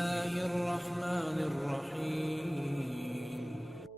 الله الرحمن الرحيم.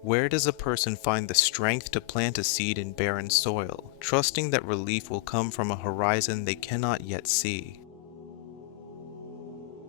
Where does a person find the strength to plant a seed in barren soil, trusting that relief will come from a horizon they cannot yet see?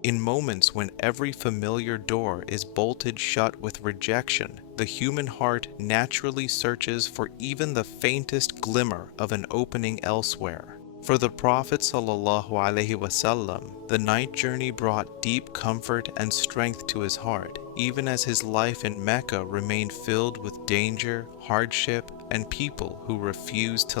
In moments when every familiar door is bolted shut with rejection, the human heart naturally searches for even the faintest glimmer of an opening elsewhere. For the Prophet ﷺ, the night journey brought deep comfort and strength to his heart, even as his life in Mecca remained filled with danger, hardship, and people who refused to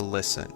listen.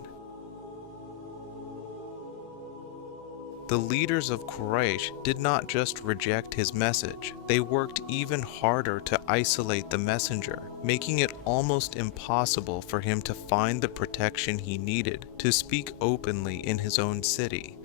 The leaders of Quraysh did not just reject his message, they worked even harder to isolate the messenger, making it almost impossible for him to find the protection he needed to speak openly in his own city.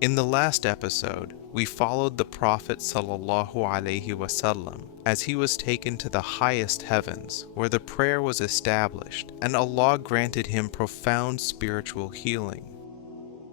In the last episode, we followed the Prophet ﷺ as he was taken to the highest heavens, where the prayer was established, and Allah granted him profound spiritual healing.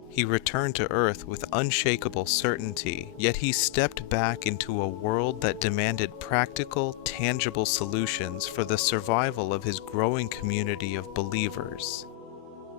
He returned to earth with unshakable certainty, yet he stepped back into a world that demanded practical, tangible solutions for the survival of his growing community of believers.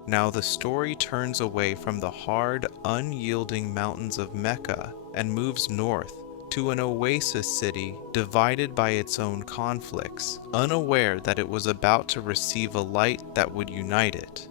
Now the story turns away from the hard, unyielding mountains of Mecca and moves north to an oasis city divided by its own conflicts, unaware that it was about to receive a light that would unite it.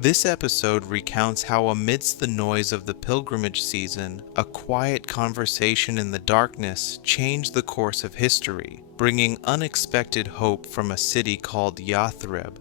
This episode recounts how amidst the noise of the pilgrimage season, a quiet conversation in the darkness changed the course of history, bringing unexpected hope from a city called Yathrib.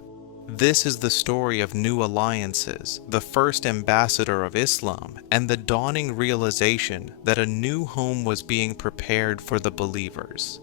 This is the story of new alliances, the first ambassador of Islam, and the dawning realization that a new home was being prepared for the believers.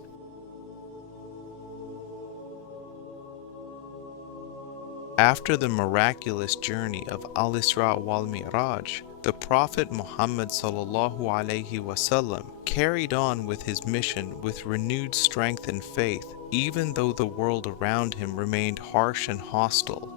After the miraculous journey of Al-Isra wal Mi'raj, the Prophet Muhammad ﷺ carried on with his mission with renewed strength and faith, even though the world around him remained harsh and hostile.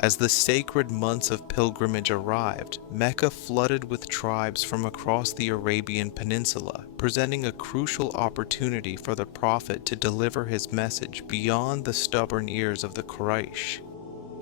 As the sacred months of pilgrimage arrived, Mecca flooded with tribes from across the Arabian Peninsula, presenting a crucial opportunity for the Prophet to deliver his message beyond the stubborn ears of the Quraysh.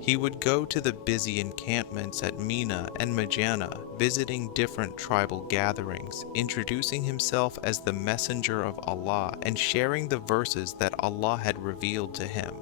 He would go to the busy encampments at Mina and Majana, visiting different tribal gatherings, introducing himself as the messenger of Allah and sharing the verses that Allah had revealed to him.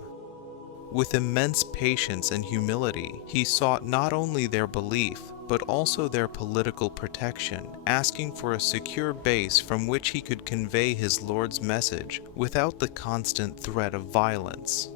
With immense patience and humility, he sought not only their belief, but also their political protection, asking for a secure base from which he could convey his Lord's message without the constant threat of violence.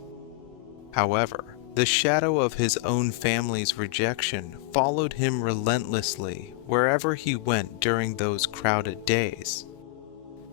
However, the shadow of his own family's rejection followed him relentlessly wherever he went during those crowded days.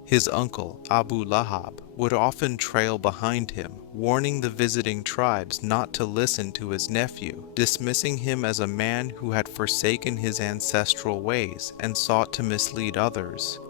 His uncle, Abu Lahab, would often trail behind him, warning the visiting tribes not to listen to his nephew, dismissing him as a man who had forsaken his ancestral ways and sought to mislead others.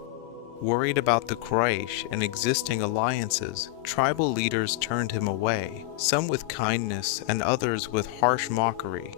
Worried about the Quraysh and existing alliances, tribal leaders turned him away, some with kindness and others with harsh mockery.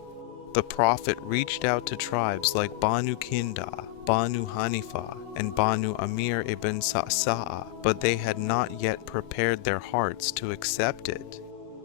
The Prophet reached out to tribes like Banu Kinda, Banu Hanifa, and Banu Amir ibn Sa'sa'a, but they had not yet prepared their hearts to accept it.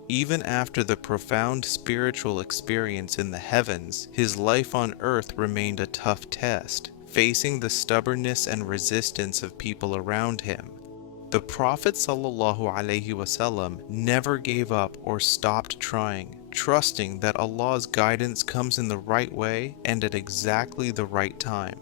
Even after the profound spiritual experience in the heavens, his life on earth remained a tough test, facing the stubbornness and resistance of people around him. The Prophet ﷺ never gave up or stopped trying, trusting that Allah's guidance comes in the right way and at exactly the right time.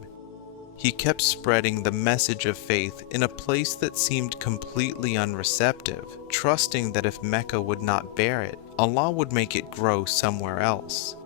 He kept spreading the message of faith in a place that seemed completely unreceptive, trusting that if Mecca would not bear it, Allah would make it grow somewhere else.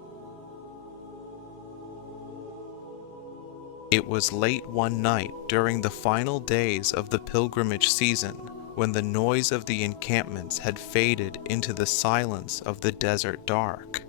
It was late one night during the final days of the pilgrimage season when the noise of the encampments had faded into the silence of the desert dark.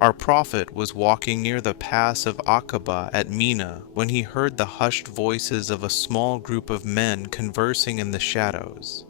Our Prophet was walking near the pass of Aqabah at Mina when he heard the hushed voices of a small group of men conversing in the shadows.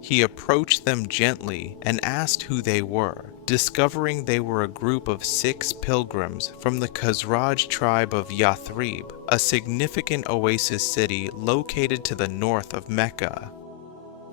He approached them gently and asked who they were, discovering they were a group of 6 pilgrims from the Khazraj tribe of Yathrib, a significant oasis city located to the north of Mecca.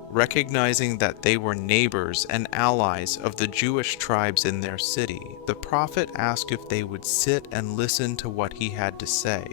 Recognizing that they were neighbors and allies of the Jewish tribes in their city, the Prophet asked if they would sit and listen to what he had to say.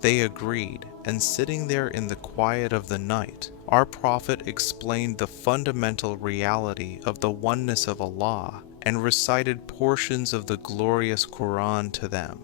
They agreed, and sitting there in the quiet of the night, our Prophet explained the fundamental reality of the oneness of Allah and recited portions of the glorious Quran to them.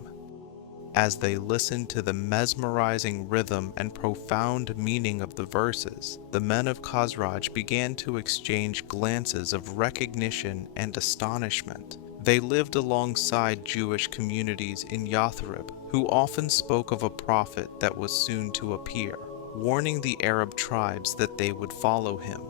As they listened to the mesmerizing rhythm and profound meaning of the verses, the men of Khazraj began to exchange glances of recognition and astonishment. They lived alongside Jewish communities in Yathrib, who often spoke of a prophet that was soon to appear, warning the Arab tribes that they would follow him.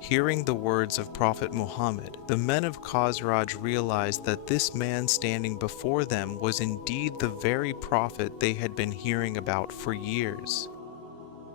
Hearing the words of Prophet Muhammad, the men of Khazraj realized that this man standing before them was indeed the very prophet they had been hearing about for years.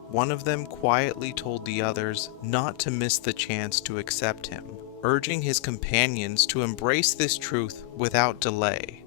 One of them quietly told the others not to miss the chance to accept him, urging his companions to embrace this truth without delay.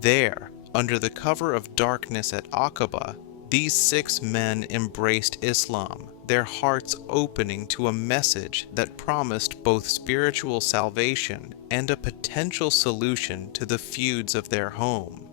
There, under the cover of darkness at Aqabah, these 6 men embraced Islam, their hearts opening to a message that promised both spiritual salvation and a potential solution to the feuds of their home.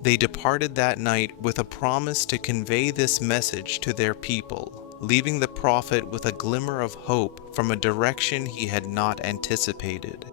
They departed that night with a promise to convey this message to their people, leaving the Prophet with a glimmer of hope from a direction he had not anticipated.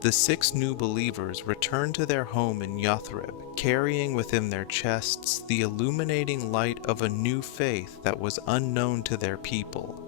The 6 new believers returned to their home in Yathrib, carrying within their chests the illuminating light of a new faith that was unknown to their people.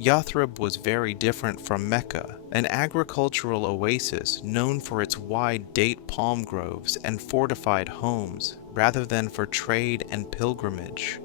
Yathrib was very different from Mecca, an agricultural oasis known for its wide date palm groves and fortified homes, rather than for trade and pilgrimage.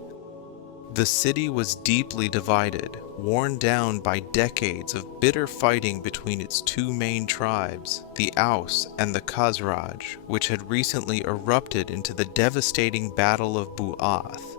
The city was deeply divided, worn down by decades of bitter fighting between its 2 main tribes, the Aus and the Khazraj, which had recently erupted into the devastating Battle of Bu'ath.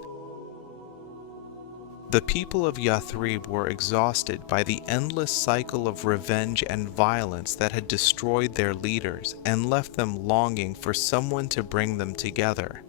The people of Yathrib were exhausted by the endless cycle of revenge and violence that had destroyed their leaders and left them longing for someone to bring them together.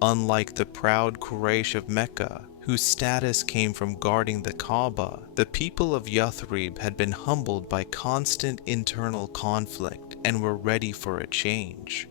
Unlike the proud Quraysh of Mecca, whose status came from guarding the Aqabah, the people of Yathrib had been humbled by constant internal conflict and were ready for a change.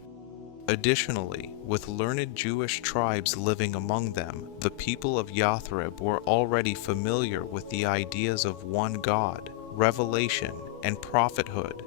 Additionally, with learned Jewish tribes living among them, the people of Yathrib were already familiar with the ideas of one God, revelation, and prophethood.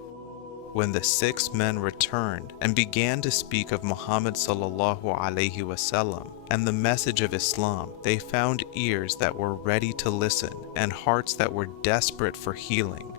When the 6 men returned and began to speak of Muhammad sallallahu alaihi wasallam and the message of Islam, they found ears that were ready to listen and hearts that were desperate for healing.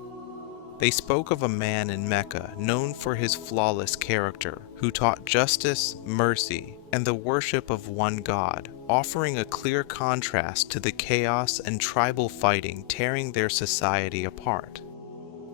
They spoke of a man in Mecca known for his flawless character, who taught justice, mercy, and the worship of one God, offering a clear contrast to the chaos and tribal fighting tearing their society apart.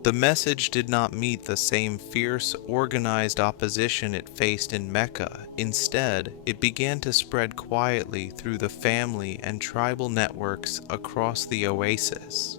The message did not meet the same fierce, organized opposition it faced in Mecca. Instead, it began to spread quietly through the family and tribal networks across the oasis.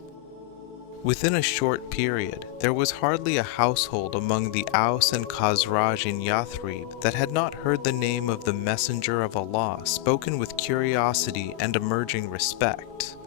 Within a short period, there was hardly a household among the Aus and Khazraj in Yathrib that had not heard the name of the Messenger of Allah spoken with curiosity and emerging respect.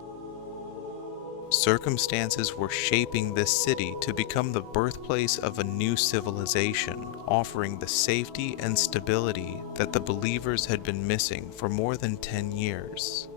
Circumstances were shaping this city to become the birthplace of a new civilization, offering the safety and stability that the believers had been missing for more than 10 years.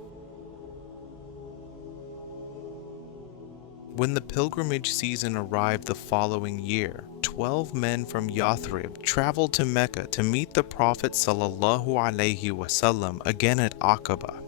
When the pilgrimage season arrived the following year, 12 men from Yathrib traveled to Mecca to meet the Prophet sallallahu alaihi wasallam again at Aqabah.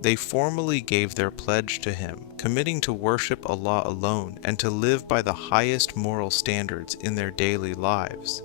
They formally gave their pledge to him, committing to worship Allah alone and to live by the highest moral standards in their daily lives.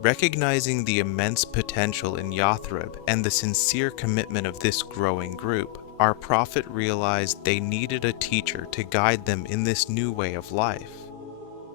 Recognizing the immense potential in Yathrib and the sincere commitment of this growing group, our Prophet realized they needed a teacher to guide them in this new way of life.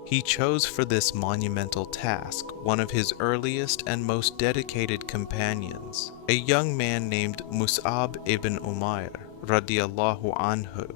He chose for this monumental task one of his earliest and most dedicated companions, a young man named Mus'ab ibn Umayr, radiyallahu anhu.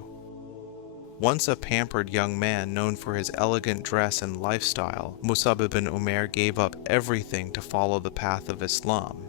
Once a pampered young man known for his elegant dress and lifestyle, Mus'ab ibn Umayr gave up everything to follow the path of Islam.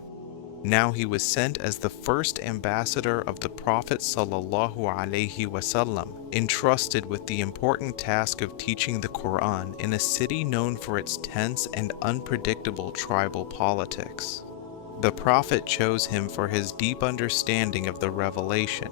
Now he was sent as the first ambassador of the Prophet ﷺ, entrusted with the important task of teaching the Quran in a city known for its tense and unpredictable tribal politics. The Prophet chose him for his deep understanding of the revelation,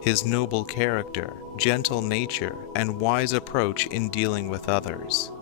his noble character, gentle nature, and wise approach in dealing with others.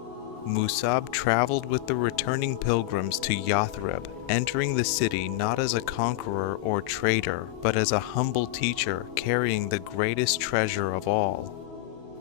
Mus'ab traveled with the returning pilgrims to Yathrib, entering the city not as a conqueror or traitor, but as a humble teacher carrying the greatest treasure of all.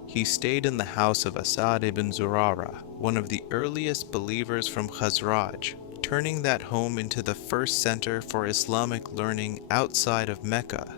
He stayed in the house of Asad ibn Zurara, one of the earliest believers from Khazraj, turning that home into the first center for Islamic learning outside of Mecca.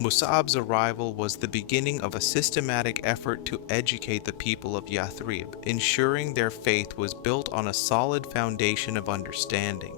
Mus'ab's arrival was the beginning of a systematic effort to educate the people of Yathrib, ensuring their faith was built on a solid foundation of understanding.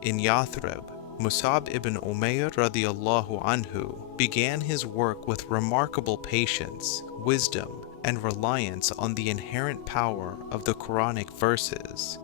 In Yathrib, Mus'ab ibn Umayr radiyallahu anhu began his work with remarkable patience, wisdom, and reliance on the inherent power of the Quranic verses.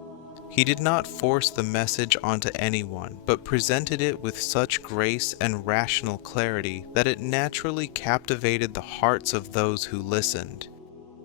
He did not force the message onto anyone, but presented it with such grace and rational clarity that it naturally captivated the hearts of those who listened.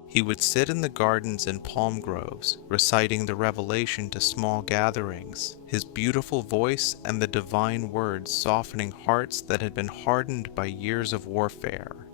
He would sit in the gardens and palm groves, reciting the revelation to small gatherings, his beautiful voice and the divine words softening hearts that had been hardened by years of warfare.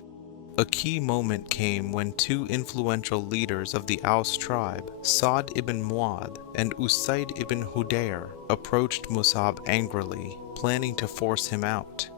A key moment came when two influential leaders of the Aus tribe, Sa'd ibn Mu'adh and Usayd ibn Hudayr, approached Mus'ab angrily, planning to force him out.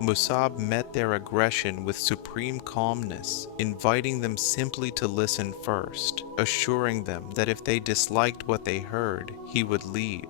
Mus'ab met their aggression with supreme calmness, inviting them simply to listen first, assuring them that if they disliked what they heard, he would leave.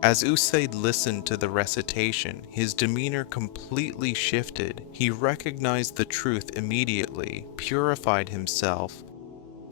As Usayd listened to the recitation, his demeanor completely shifted. He recognized the truth immediately, purified himself,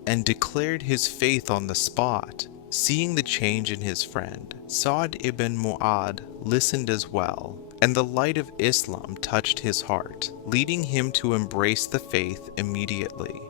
and declared his faith on the spot. Seeing the change in his friend, Sa'd ibn Mu'adh listened as well, and the light of Islam touched his heart, leading him to embrace the faith immediately.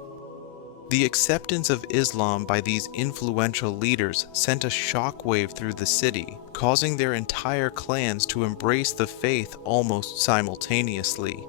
The acceptance of Islam by these influential leaders sent a shockwave through the city, causing their entire clans to embrace the faith almost simultaneously.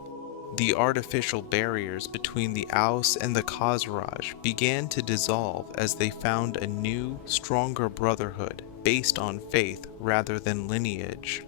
The artificial barriers between the Aus and the Khazraj began to dissolve as they found a new, stronger brotherhood based on faith rather than lineage.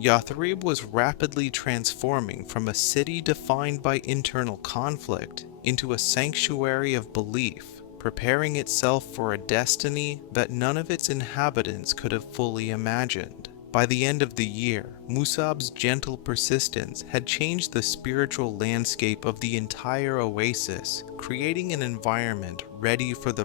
Yathrib was rapidly transforming from a city defined by internal conflict into a sanctuary of belief, preparing itself for a destiny that none of its inhabitants could have fully imagined. By the end of the year, Mus'ab's gentle persistence had changed the spiritual landscape of the entire oasis, creating an environment ready for the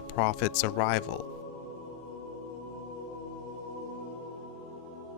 Prophet's arrival.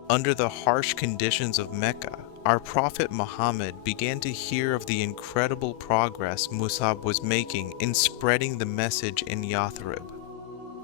Under the harsh conditions of Mecca, our Prophet Muhammad began to hear of the incredible progress Mus'ab was making in spreading the message in Yathrib.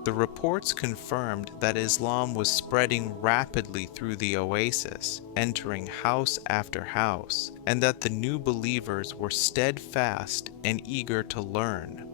The reports confirmed that Islam was spreading rapidly through the oasis, entering house after house, and that the new believers were steadfast and eager to learn.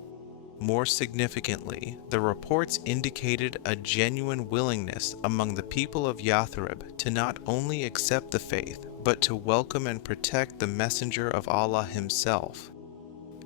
More significantly, the reports indicated a genuine willingness among the people of Yathrib to not only accept the faith, but to welcome and protect the Messenger of Allah himself.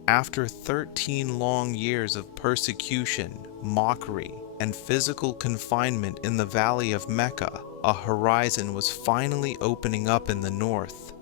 After 13 long years of persecution, mockery, and physical confinement in the valley of Mecca, a horizon was finally opening up in the north.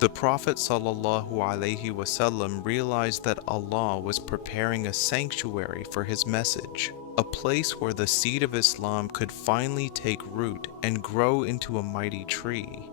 The Prophet ﷺ realized that Allah was preparing a sanctuary for his message, a place where the seed of Islam could finally take root and grow into a mighty tree.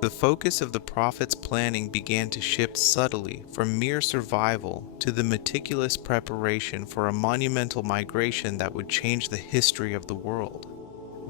The focus of the Prophet's planning began to shift subtly from mere survival to the meticulous preparation for a monumental migration that would change the history of the world.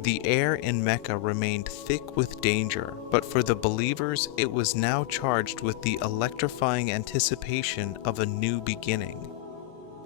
The air in Mecca remained thick with danger, but for the believers it was now charged with the electrifying anticipation of a new beginning.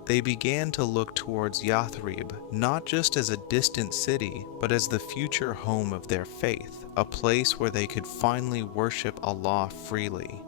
They began to look towards Yathrib not just as a distant city, but as the future home of their faith, a place where they could finally worship Allah freely.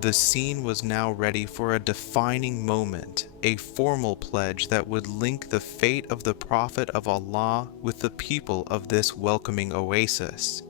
The scene was now ready for a defining moment, a formal pledge that would link the fate of the Prophet of Allah with the people of this welcoming oasis.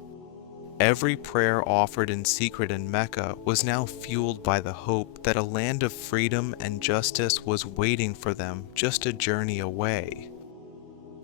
Every prayer offered in secret in Mecca was now fueled by the hope that a land of freedom and justice was waiting for them just a journey away.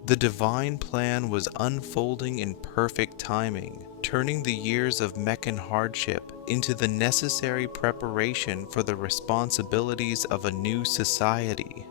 The divine plan was unfolding in perfect timing, turning the years of Meccan hardship into the necessary preparation for the responsibilities of a new society.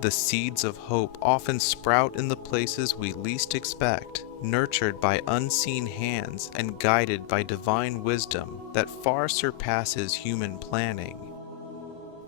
The seeds of hope often sprout in the places we least expect, nurtured by unseen hands and guided by divine wisdom that far surpasses human planning.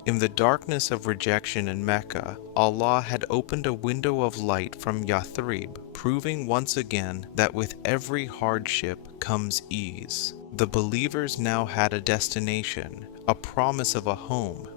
In the darkness of rejection in Mecca, Allah had opened a window of light from Yathrib, proving once again that with every hardship comes ease. The believers now had a destination, a promise of a home,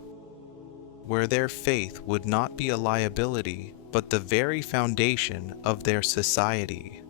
where their faith would not be a liability, but the very foundation of their society.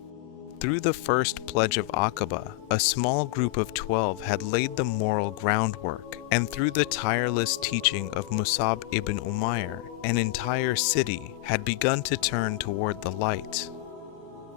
Through the first pledge of Aqabah, a small group of 12 had laid the moral groundwork, and through the tireless teaching of Mus'ab ibn Umayr, an entire city had begun to turn toward the light.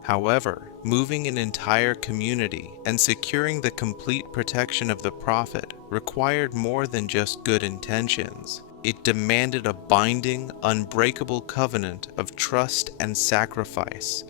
However, moving an entire community and securing the complete protection of the Prophet required more than just good intentions. It demanded a binding, unbreakable covenant of trust and sacrifice.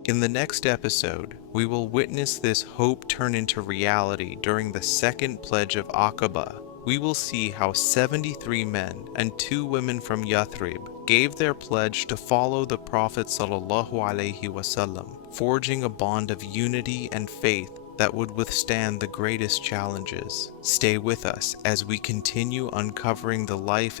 In the next episode, we will witness this hope turn into reality during the second pledge of Aqabah. We will see how 73 men and 2 women from Yathrib gave their pledge to follow the Prophet ﷺ, forging a bond of unity and faith that would withstand the greatest challenges. Stay with us as we continue uncovering the life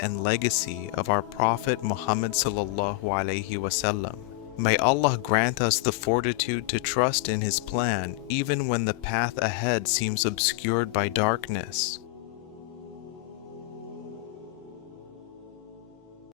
and legacy of our Prophet Muhammad ﷺ. May Allah grant us the fortitude to trust in His plan even when the path ahead seems obscured by darkness.